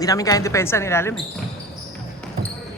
Hindi namin kayang depensa ng ilalim eh.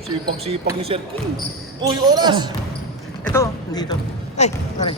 Sipag-sipag ni Sir King. Uy, oras! Ito, hindi ito. Ay, pare.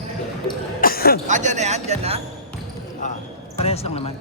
Andyan na yan, andyan na. Ah, parehas lang naman.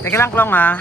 Teka lang, Klong ha.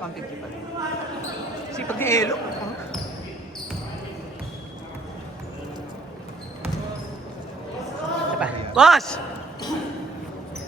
150 pa rin. Sipag ni Elo. Diba? Boss!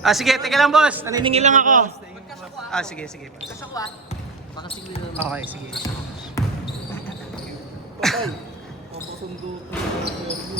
Ah, sige, teka lang, boss. Naniningil lang ako. Ah, sige, sige. Baka siguro. Okay, sige. Patay. Papasundo ko yung interview.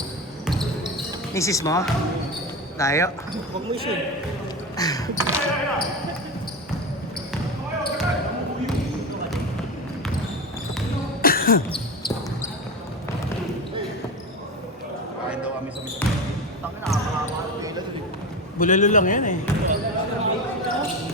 Misis mo? Tayo. Huwag mo isin. Kain daw kami sa mismo. Tangin na, nakakapila doon eh. Bulalo lang yan eh.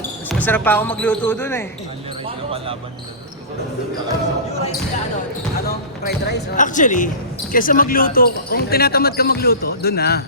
Mas masarap pa ako magluto dun eh. Ano? Fried rice? Actually, kesa magluto, kung tinatamad ka magluto, dun na.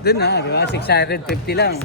Dun na, di ba? 650 lang.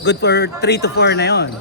Good for 3 to 4 na yon.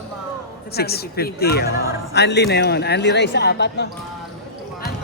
650. Only na yon. Only rice sa apat na.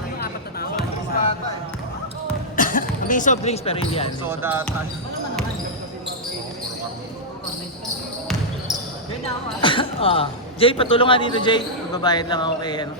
Yung apat na tao. May soft drinks pero hindi yan. Soda, trash. Jay, patulong nga dito, Jay. Magbabayad lang ako kay ano.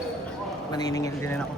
Maniningil din ako.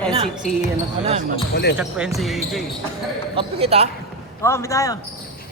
Eh, si ano, Ulit. chat pa yan si Jay. Kampi kita? Oo, may tayo.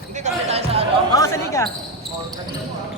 Hindi kami tayo sa ano. Oo, sa liga.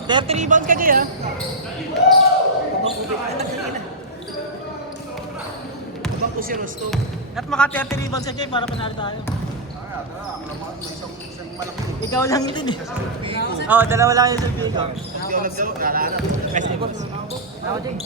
30 rebound ka, Jay, ha? Ibang ko si Rosto. At maka 30 rebound sa Jay para panalo tayo. Isang malaki. Ikaw lang din eh. Oo, dalawa lang yung sa Pico. Hindi ako naglaro, wala na. Best boss. Ako, Jay.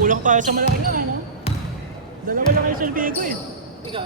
Kulang tayo sa malaking lang, no? Dalawa lang kayo sa Vigo eh. Ikaw,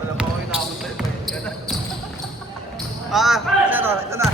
Wala pa ako inaabot sa'yo. Yan na. Sir, ito na.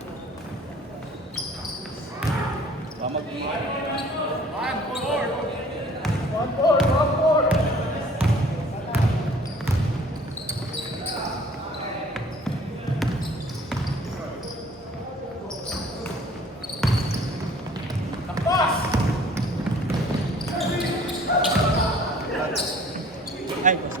Ay, boss.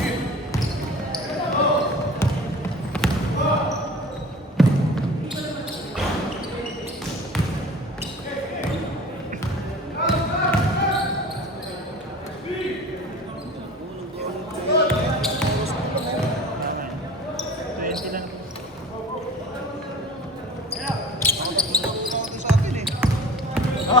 Oh,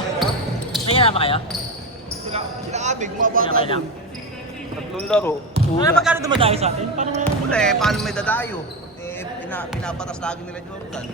kaya na ba kayo? Sila Abig, mababa Kaya kayo lang? Tatlong laro. Ano magkano dumadayo sa atin? Paano na? Wala eh, paano may dadayo? Eh, pinapatas lagi nila Jordan.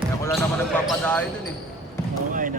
Kaya ako lang naman nagpapadayo dun eh. Oo nga, no?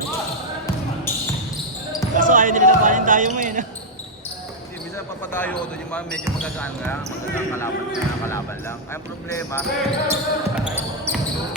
Kaso ayaw nila na panin tayo mo eh, no? Hindi, minsan papadayo ko dun yung mga medyo magagaan nga, magagaan kalaban lang. Ay, ang problema,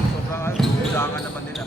sobrang kulangan naman nila.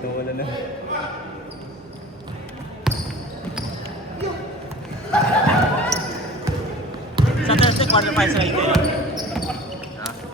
Nawala na. Sa Thursday, quarterfinals sa kayo.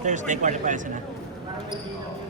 Thursday, quarterfinals na.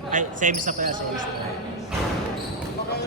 Ay, semis na pala, semis na.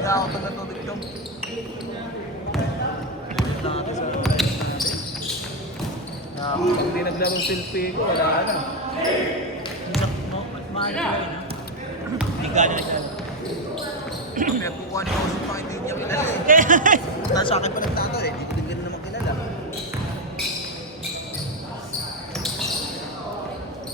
Kaya ako pag natubig ito. Hindi naglaro selfie ko, wala na. Minsan, mahal ko yun, ha? Hindi gano'n nagkala. May kukuha ni Austin pa hindi niya kilala eh. Dahil sa akin pa nagtato eh. Hindi ko din ganun naman kilala.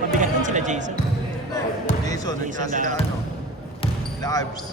Mabigat din sila, Jason. Jason, Jason sila lang. ano. Sila Arbs.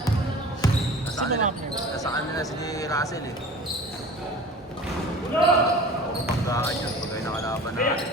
Sino mga players? Nasa kanila si Russell eh. Pagkaan yun, pag ay nakalaban natin.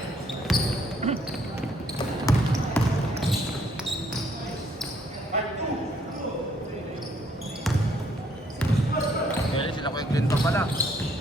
Kaya sila Kuya Clinton pala.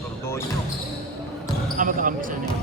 Tordonio. Magkakampisan na yun.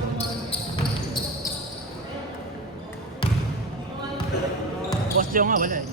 Boss Joe nga, wala eh.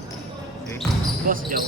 Eh? Boss Joe.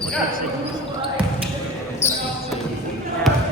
Matulog sa inyo.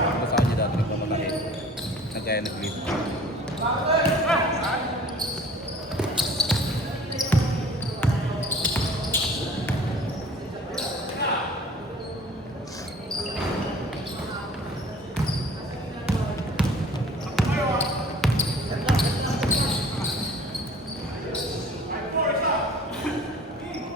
Ako sa kanya dati nagpapatahin. Nagkaya nag-lead.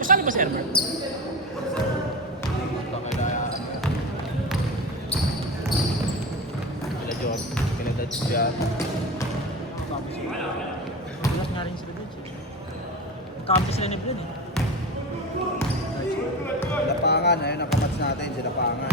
Kasali ba si Herbert? Kila John, kinadad siya. Bigat nga rin sila doon. Kampi sila ni Brad eh. Lapangan, ayun ang kamats natin, si Lapangan.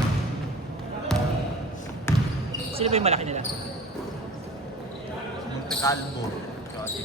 Sino ba yung malaki nila? Monte Calvo. Tsaka si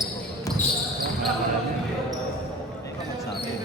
kamats natin.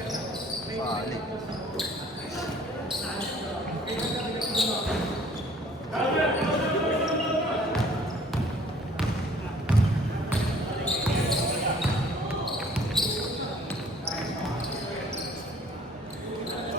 Pali.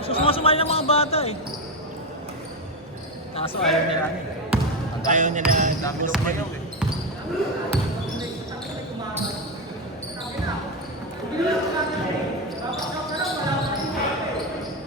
So sumasumali ng mga bata eh. Kaso ayaw nila ano eh. Ayaw nila Dami boss daw nila. kayo eh.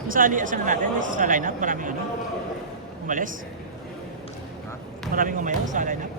Masali saan natin? Sa lineup? Maraming ano? Umalis? Ha? Maraming umayaw sa lineup?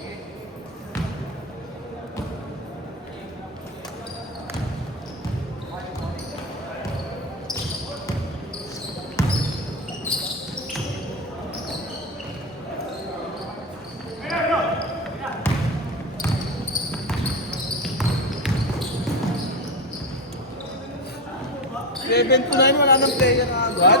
Seven to 9, wala nang player na agad.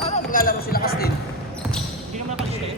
Ano, maglalaro sila Castin? Hindi naman nakasistay.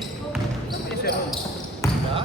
Diba?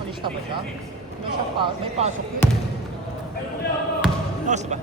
Alista ba siya? May pasok yun. Oras ba?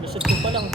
Lusot ko pa lang.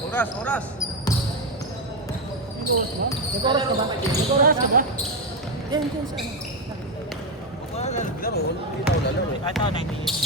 Oras, oras. Nag-oras ba? Nag-oras ka ba? Nag-oras ka ba? Yan, dyan sa ano. Wala na naglaro, hindi na lalaro. Ay, ito, 90 years.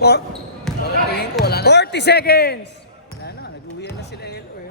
Parang tingin ko, wala na. 40 seconds! Wala na, nag-uwian na sila Elo eh.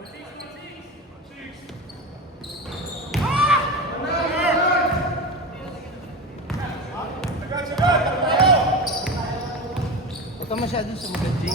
Huwag ka masyadong sumugat, G.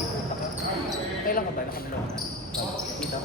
Kailan ka ba? Nakadalawa na? Dito?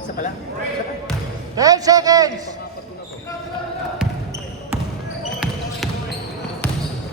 Isa pala? Isa pa? 10 seconds!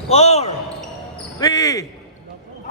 4, 3,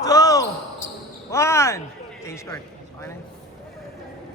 2, 1. Change card. Okay na.